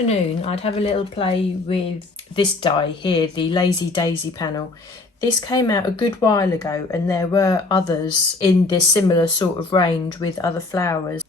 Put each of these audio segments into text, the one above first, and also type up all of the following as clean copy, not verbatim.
afternoon I'd have a little play with this die here, the Lazy Daisy panel. This came out a good while ago and there were others in this similar sort of range with other flowers.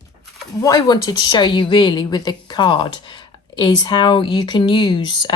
What I wanted to show you really with the card is how you can use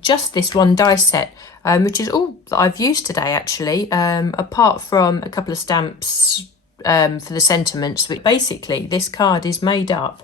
just this one die set, which is all that I've used today actually, apart from a couple of stamps for the sentiments. But basically this card is made up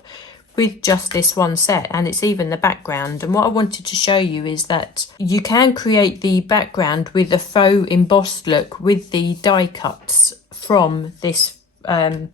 with just this one set, and it's even the background. And what I wanted to show you is that you can create the background with a faux embossed look with the die cuts from this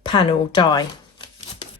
panel die.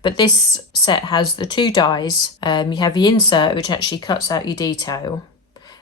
But this set has the two dies. You have the insert, which actually cuts out your detail,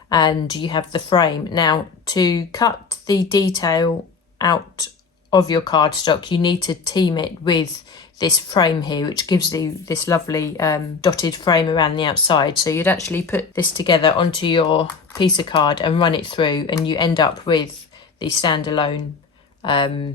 and you have the frame. Now, to cut the detail out of your cardstock, you need to team it with this frame here, which gives you this lovely dotted frame around the outside. So you'd actually put this together onto your piece of card and run it through, and you end up with the standalone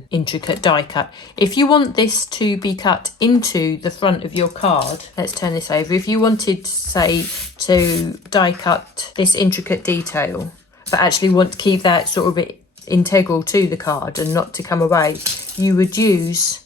intricate die cut. If you want this to be cut into the front of your card, let's turn this over. If you wanted, say, to die cut this intricate detail, but actually want to keep that sort of bit integral to the card and not to come away, you would use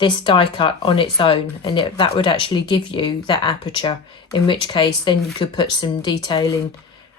this die cut on its own, and that would actually give you that aperture, in which case then you could put some detailing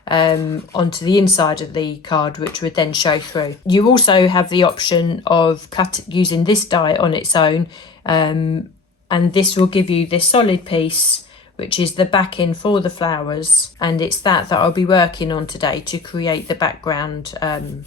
onto the inside of the card, which would then show through. You also have the option of using this die on its own, and this will give you this solid piece, which is the backing for the flowers, and it's that I'll be working on today to create the background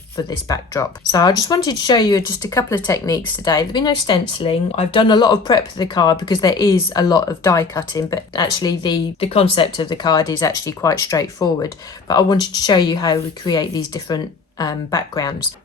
for this backdrop. So I just wanted to show you just a couple of techniques today. There'll be no stenciling. I've done a lot of prep for the card because there is a lot of die cutting, but actually the concept of the card is actually quite straightforward. But I wanted to show you how we create these different backgrounds.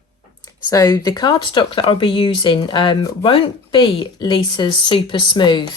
So the cardstock that I'll be using won't be Lisa's Super Smooth.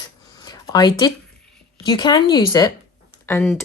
You can use it, and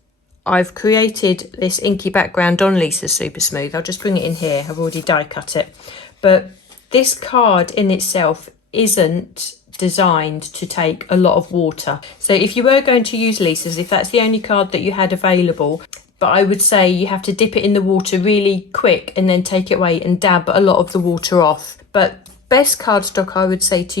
I've created this inky background on Lisa's Super Smooth. I'll just bring it in here. I've already die cut it. But this card in itself isn't designed to take a lot of water. So if you were going to use Lisa's, if that's the only card that you had available, but I would say you have to dip it in the water really quick and then take it away and dab a lot of the water off. But best cardstock I would say to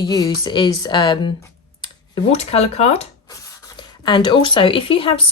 use is the watercolour card. And also, if you have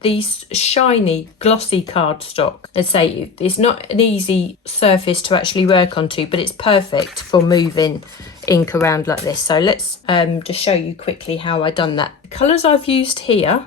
these shiny, glossy cardstock, let's say it's not an easy surface to actually work onto, but it's perfect for moving ink around like this. So let's just show you quickly how I've done that. The colours I've used here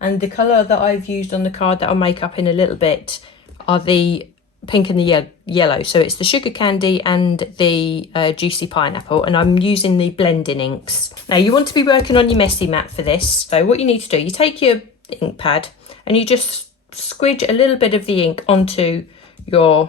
and the colour that I've used on the card that I'll make up in a little bit are the pink and the yellow. So it's the sugar candy and the juicy pineapple, and I'm using the blending inks. Now you want to be working on your messy mat for this. So what you need to do, you take your ink pad and you just squidge a little bit of the ink onto your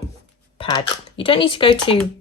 pad. You don't need to go too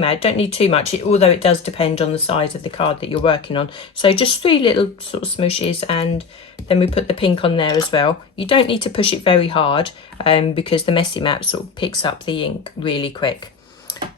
mad, don't need too much, although it does depend on the size of the card that you're working on. So just 3 little sort of smooshes, and then we put the pink on there as well. You don't need to push it very hard because the messy mat sort of picks up the ink really quick.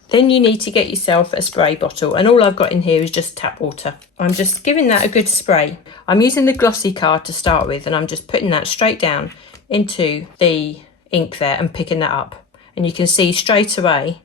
Then you need to get yourself a spray bottle, and all I've got in here is just tap water. I'm just giving that a good spray. I'm using the glossy card to start with, and I'm just putting that straight down into the ink there and picking that up. And you can see straight away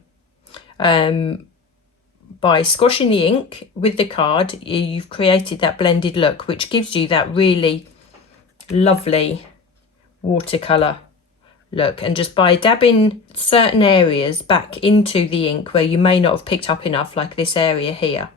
by squashing the ink with the card, you've created that blended look, which gives you that really lovely watercolour look. And just by dabbing certain areas back into the ink where you may not have picked up enough, like this area here,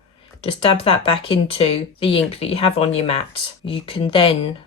just dab that back into the ink that you have on your mat, you can then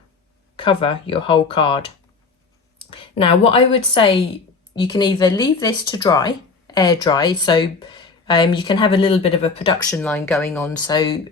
cover your whole card. Now what I would say, you can either leave this to dry, air dry, so you can have a little bit of a production line going on, so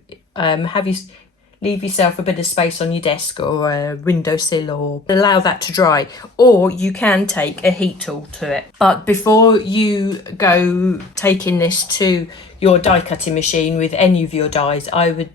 leave yourself a bit of space on your desk or a windowsill, or allow that to dry, or you can take a heat tool to it. But before you go taking this to your die cutting machine with any of your dies, I would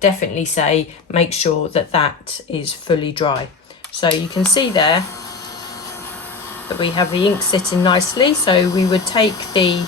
definitely say make sure that that is fully dry. So you can see there that we have the ink sitting nicely, so we would take the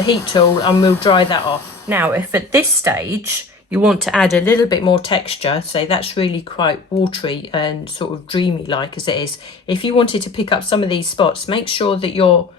heat tool and we'll dry that off. Now if at this stage you want to add a little bit more texture, so that's really quite watery and sort of dreamy like as it is. If you wanted to pick up some of these spots, make sure that your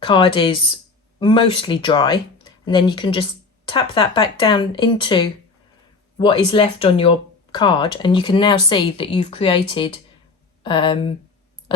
card is mostly dry, and then you can just tap that back down into what is left on your card, and you can now see that you've created a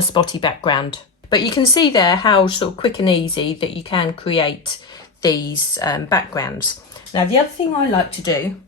spotty background. But you can see there how sort of quick and easy that you can create these backgrounds. Now the other thing I like to do,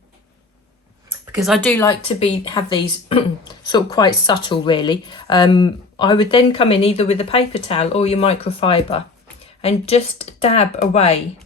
because I do like to have these sort of quite subtle really, I would then come in either with a paper towel or your microfiber and just dab away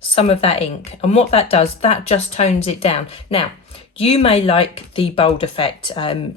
some of that ink, and what that does, that just tones it down. Now you may like the bold effect,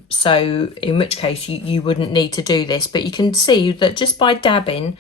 so in which case you wouldn't need to do this, but you can see that just by dabbing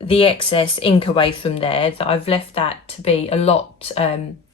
the excess ink away from there, that I've left that to be a lot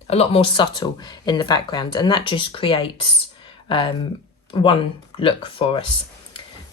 more subtle in the background, and that just creates one look for us.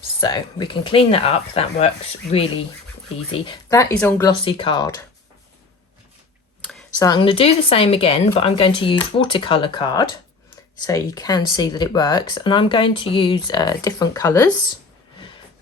So we can clean that up. That works really easy. That is on glossy card. So I'm going to do the same again, but I'm going to use watercolour card so you can see that it works, and I'm going to use different colours.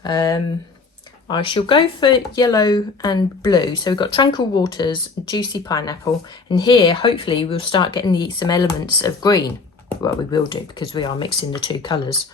I shall go for yellow and blue. So we've got Tranquil Waters, Juicy Pineapple, and here hopefully we'll start getting some elements of green. Well, we will do because we are mixing the two colours.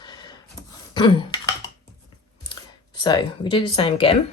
So we do the same again.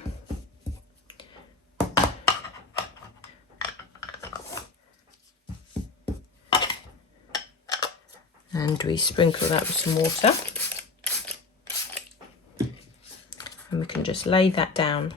And we sprinkle that with some water. And we can just lay that down,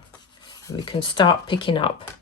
and we can start picking up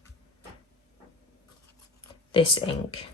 this ink.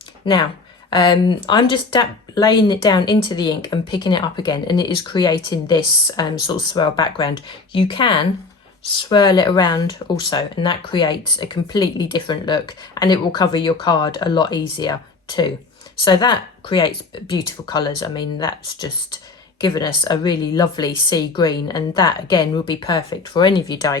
Now, I'm just laying it down into the ink and picking it up again, and it is creating this sort of swirl background. You can swirl it around also, and that creates a completely different look, and it will cover your card a lot easier too. So that creates beautiful colours. I mean, that's just given us a really lovely sea green, and that again will be perfect for any of your die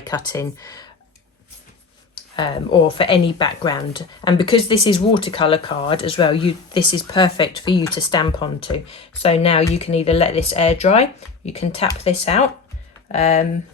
cutting or for any background. And because this is watercolour card as well, this is perfect for you to stamp onto. So now you can either let this air dry, you can tap this out, and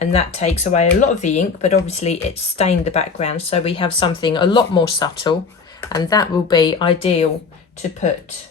that takes away a lot of the ink, but obviously it's stained the background, so we have something a lot more subtle, and that will be ideal to put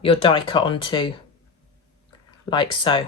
your die cut onto, like so.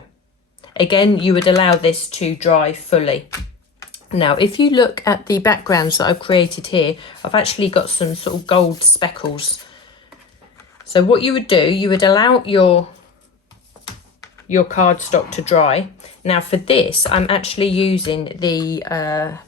Again, you would allow this to dry fully. Now, if you look at the backgrounds that I've created here, I've actually got some sort of gold speckles. So what you would do, you would allow your cardstock to dry. Now for this, I'm actually using the, are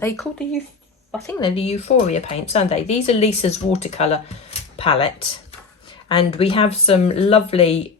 they called I think they're the Euphoria paints, aren't they? These are Lisa's watercolour palette. And we have some lovely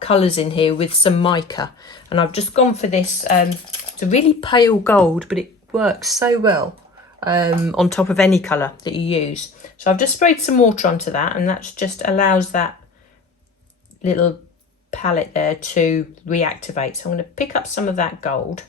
colours in here with some mica. And I've just gone for this, it's a really pale gold, but it works so well on top of any colour that you use. So I've just sprayed some water onto that, and that just allows that little palette there to reactivate. So I'm going to pick up some of that gold,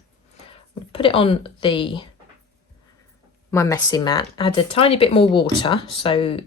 put it on my messy mat, add a tiny bit more water, so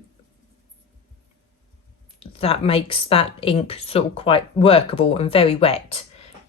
that makes that ink sort of quite workable and very wet.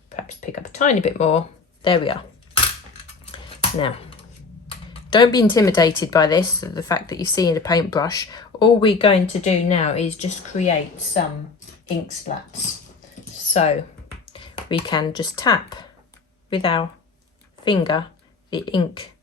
Perhaps pick up a tiny bit more. There we are. Now, don't be intimidated by this, the fact that you see in a paintbrush. All we're going to do now is just create some ink splats. So we can just tap with our finger the ink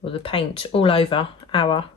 or the paint all over our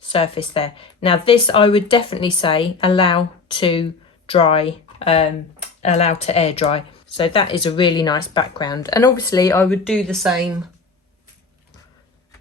surface there. Now this, I would definitely say allow to dry, allow to air dry. So that is a really nice background, and obviously I would do the same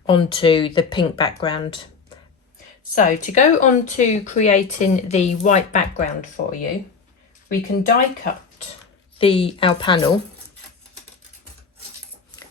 onto the pink background. So to go on to creating the white background for you, we can die cut our panel,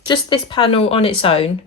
just this panel on its own,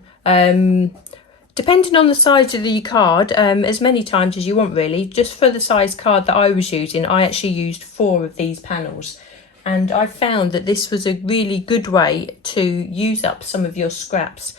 depending on the size of the card, as many times as you want really. Just for the size card that I was using, I actually used 4 of these panels, And I found that this was a really good way to use up some of your scraps,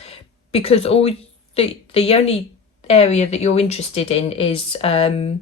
because all the only area that you're interested in is the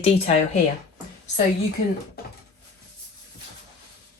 detail here. So you can,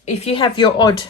if you have your odd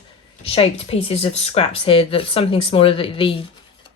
shaped pieces of scraps here, that's something smaller that the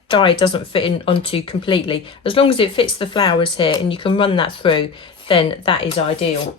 die doesn't fit in onto completely, as long as it fits the flowers here and you can run that through, then that is ideal.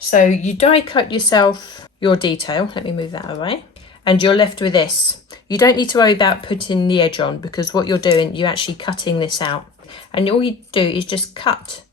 So you die cut yourself your detail, let me move that away, and you're left with this. You don't need to worry about putting the edge on, because what you're doing, you're actually cutting this out, and all you do is just cut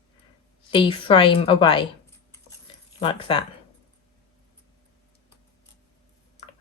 the frame away like that.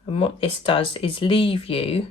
And what this does is leave you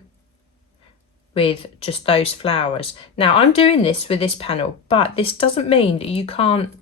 with just those flowers. Now I'm doing this with this panel, but this doesn't mean that you can't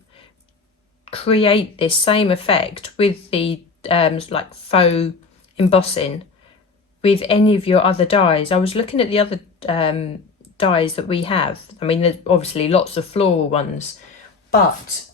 create this same effect with the like faux embossing with any of your other dies. I was looking at the other dies that we have. I mean, there's obviously lots of floral ones, but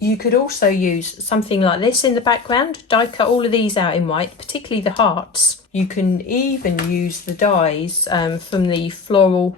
you could also use something like this in the background. Die cut all of these out in white, particularly the hearts. You can even use the dies from the floral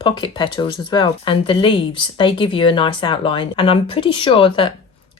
pocket petals as well, and the leaves, they give you a nice outline. And I'm pretty sure that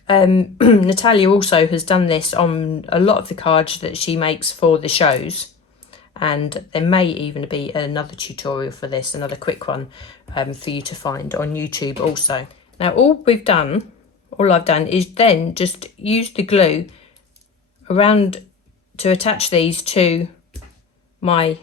Natalia also has done this on a lot of the cards that she makes for the shows, and there may even be another tutorial for this, another quick one for you to find on YouTube also. Now all I've done is then just use the glue around to attach these to my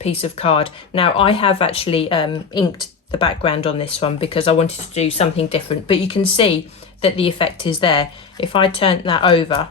piece of card. Now I have actually inked the background on this one because I wanted to do something different, but you can see that the effect is there. If I turn that over,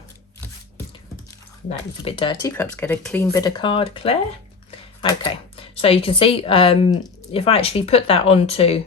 that is a bit dirty, perhaps get a clean bit of card, Claire. Okay, so you can see if I actually put that onto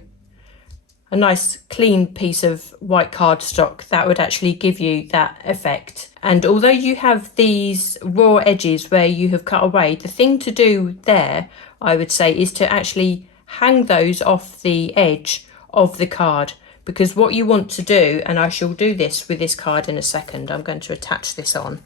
a nice clean piece of white cardstock, that would actually give you that effect. And although you have these raw edges where you have cut away, the thing to do there, I would say, is to actually hang those off the edge of the card, because what you want to do, and I shall do this with this card in a second, I'm going to attach this on.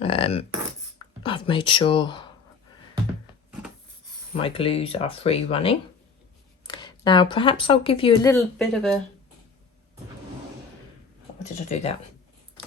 I've made sure my glues are free running. Now, perhaps I'll give you a little bit of a, what did I do that?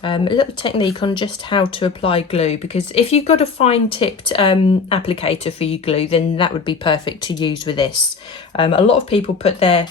A little technique on just how to apply glue, because if you've got a fine tipped applicator for your glue, then that would be perfect to use with this. A lot of people put their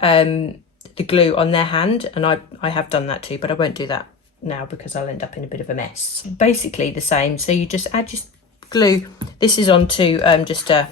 the glue on their hand, and I have done that too, but I won't do that now because I'll end up in a bit of a mess. Basically the same, so you just add your glue. This is onto just a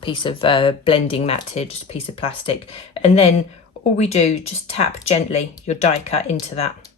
piece of blending mat here, just a piece of plastic, and then all we do, just tap gently your die cut into that,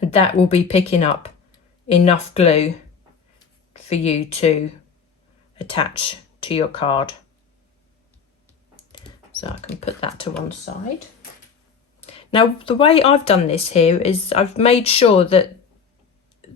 and that will be picking up enough glue for you to attach to your card. So I can put that to one side. Now the way I've done this here is I've made sure that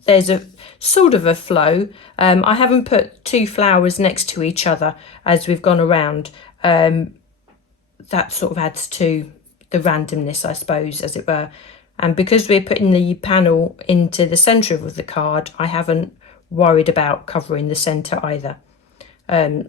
there's a sort of a flow. I haven't put two flowers next to each other as we've gone around. That sort of adds to the randomness, I suppose, as it were. And because we're putting the panel into the centre of the card, I haven't worried about covering the centre either.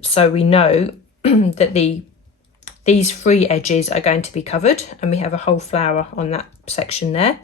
So we know that these free edges are going to be covered, and we have a whole flower on that section there.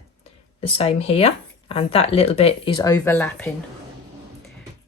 The same here. And that little bit is overlapping.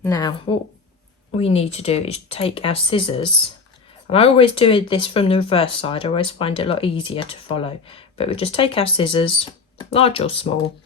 Now what we need to do is take our scissors, and I always do this from the reverse side, I always find it a lot easier to follow, but we just take our scissors, large or small,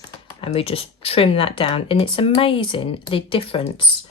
and we just trim that down, and it's amazing the difference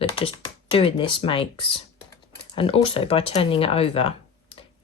that just doing this makes. And also by turning it over,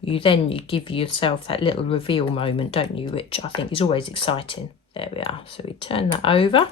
you give yourself that little reveal moment, don't you, which I think is always exciting. There we are. So we turn that over.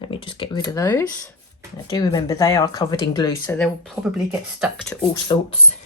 Let me just get rid of those. Now do remember they are covered in glue, so they will probably get stuck to all sorts.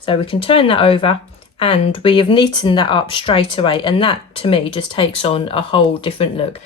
So we can turn that over, and we have neatened that up straight away, and that to me just takes on a whole different look.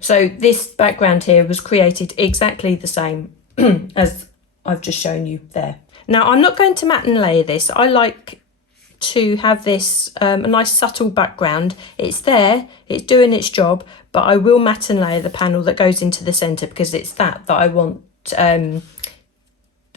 So this background here was created exactly the same as I've just shown you there. Now I'm not going to mat and layer this. I like to have this a nice subtle background. It's there, it's doing its job, but I will matte and layer the panel that goes into the centre, because it's that I want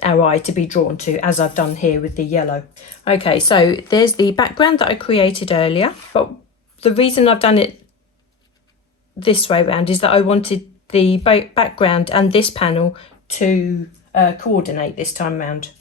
our eye to be drawn to, as I've done here with the yellow. Okay, so there's the background that I created earlier, but the reason I've done it this way around is that I wanted the background and this panel to coordinate this time round.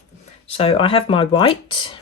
So I have my white,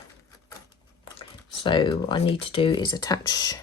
so what I need to do is attach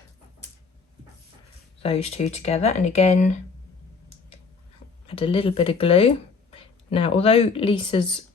those two together, and again add a little bit of glue. Now, although Lisa's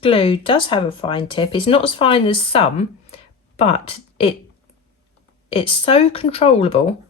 glue does have a fine tip, it's not as fine as some, but it's so controllable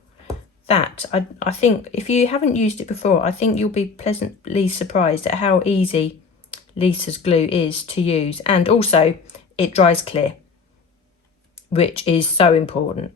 that I think if you haven't used it before, I think you'll be pleasantly surprised at how easy Lisa's glue is to use. And also it dries clear, which is so important,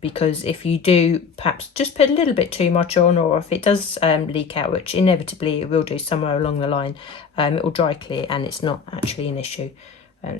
because if you do perhaps just put a little bit too much on, or if it does leak out, which inevitably it will do somewhere along the line, it will dry clear and it's not actually an issue.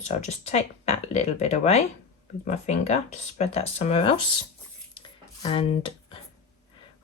So I'll just take that little bit away with my finger to spread that somewhere else, and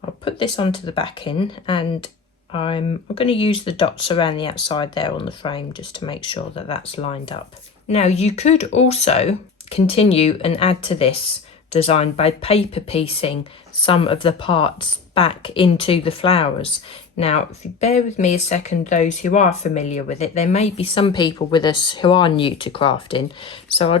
I'll put this onto the backing, and I'm going to use the dots around the outside there on the frame just to make sure that that's lined up. Now, you could also continue and add to this design by paper piecing some of the parts back into the flowers. Now, if you bear with me a second, those who are familiar with it, there may be some people with us who are new to crafting, so I'll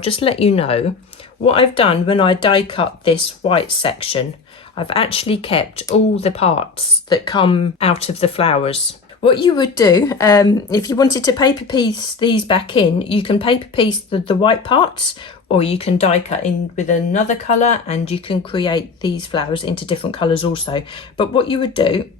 just let you know what I've done. When I die cut this white section, I've actually kept all the parts that come out of the flowers. What you would do, if you wanted to paper piece these back in, you can paper piece the white parts, or you can die cut in with another colour, and you can create these flowers into different colours also. But what you would do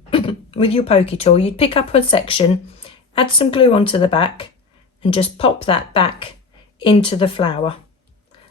with your pokey tool, you'd pick up a section, add some glue onto the back, and just pop that back into the flower,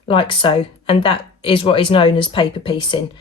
like so. And that is what is known as paper piecing.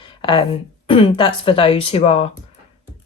That's for those who are,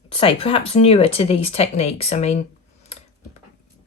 say, perhaps newer to these techniques. I mean,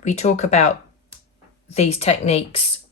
we talk about these techniques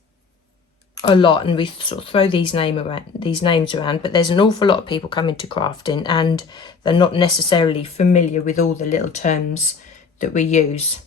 a lot, and we sort of throw these names around, but there's an awful lot of people coming to crafting and they're not necessarily familiar with all the little terms that we use.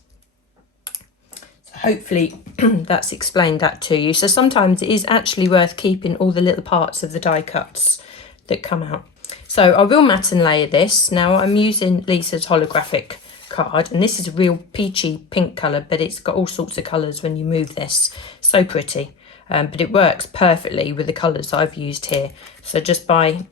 So hopefully that's explained that to you. So sometimes it is actually worth keeping all the little parts of the die cuts that come out. So I will matte and layer this. Now, I'm using Lisa's holographic card, and this is a real peachy pink colour, but it's got all sorts of colours when you move this. So pretty. But it works perfectly with the colours I've used here. So just by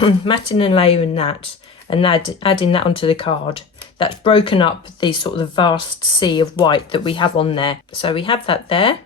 matting and layering that and adding that onto the card, that's broken up the sort of vast sea of white that we have on there. So we have that there.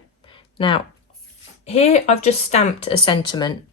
Now, here I've just stamped a sentiment,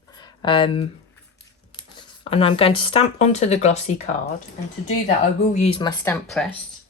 and I'm going to stamp onto the glossy card. And to do that, I will use my stamp press.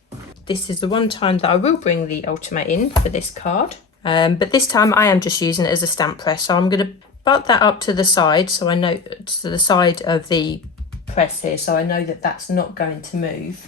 This is the one time that I will bring the Ultimate in for this card. But this time I am just using it as a stamp press. So I'm going to butt that up to the side, so I know, to the side of the press here, so I know that that's not going to move.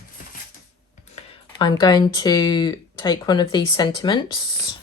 I'm going to take one of these sentiments.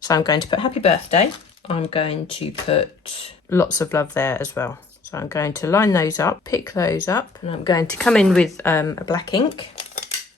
So I'm going to put happy birthday. I'm going to put lots of love there as well. So I'm going to line those up, pick those up, and I'm going to come in with a black ink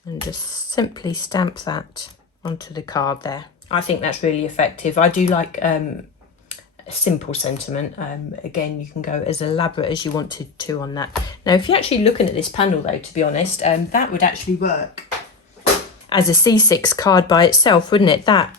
and just simply stamp that onto the card there. I think that's really effective. I do like a simple sentiment. Again, you can go as elaborate as you wanted to on that. Now, if you're actually looking at this panel though, to be honest, that would actually work as a C6 card by itself, wouldn't it? That,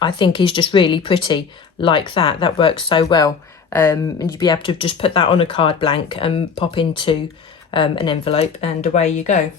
I think, is just really pretty like that. That works so well. And you'd be able to just put that on a card blank and pop into an envelope, and away you go.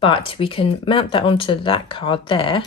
But we can mount that onto that card there,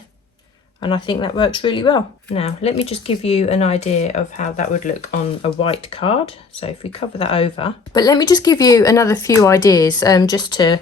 and I think that works really well. Now, let me just give you an idea of how that would look on a white card. So if we cover that over, but let me just give you another few ideas, just to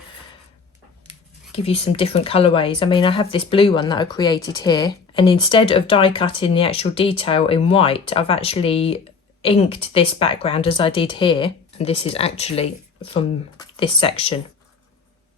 give you some different colorways. I mean, I have this blue one that I created here, and instead of die cutting the actual detail in white, I've actually inked this background as I did here. And this is actually from this section.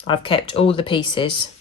I've kept all the pieces.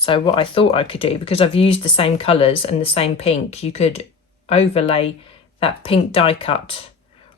So what I thought I could do, because I've used the same colours and the same pink, you could overlay that pink die cut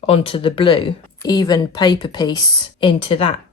onto the blue, even paper piece into that.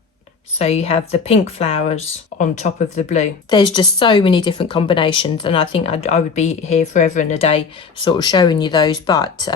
So you have the pink flowers on top of the blue. There's just so many different combinations, and I think I would be here forever and a day sort of showing you those, but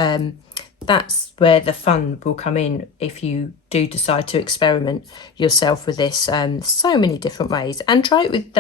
that's where the fun will come in if you do decide to experiment yourself with this. So many different ways, and try it with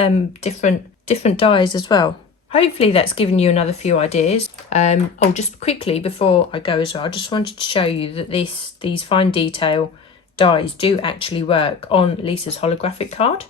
different dyes as well. Hopefully that's given you another few ideas. Oh, just quickly before I go as well, I just wanted to show you that these fine detail dies do actually work on Lisa's holographic card.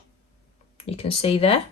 You can see there.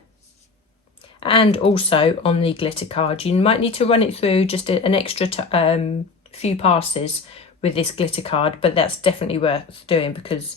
And also on the glitter card. You might need to run it through just an extra few passes with this glitter card, but that's definitely worth doing, because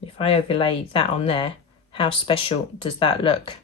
if I overlay that on there, how special does that look?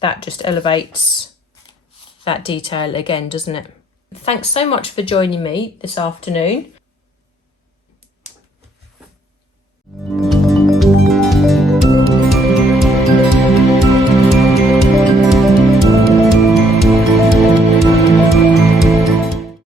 That just elevates that detail again, doesn't it? Thanks so much for joining me this afternoon.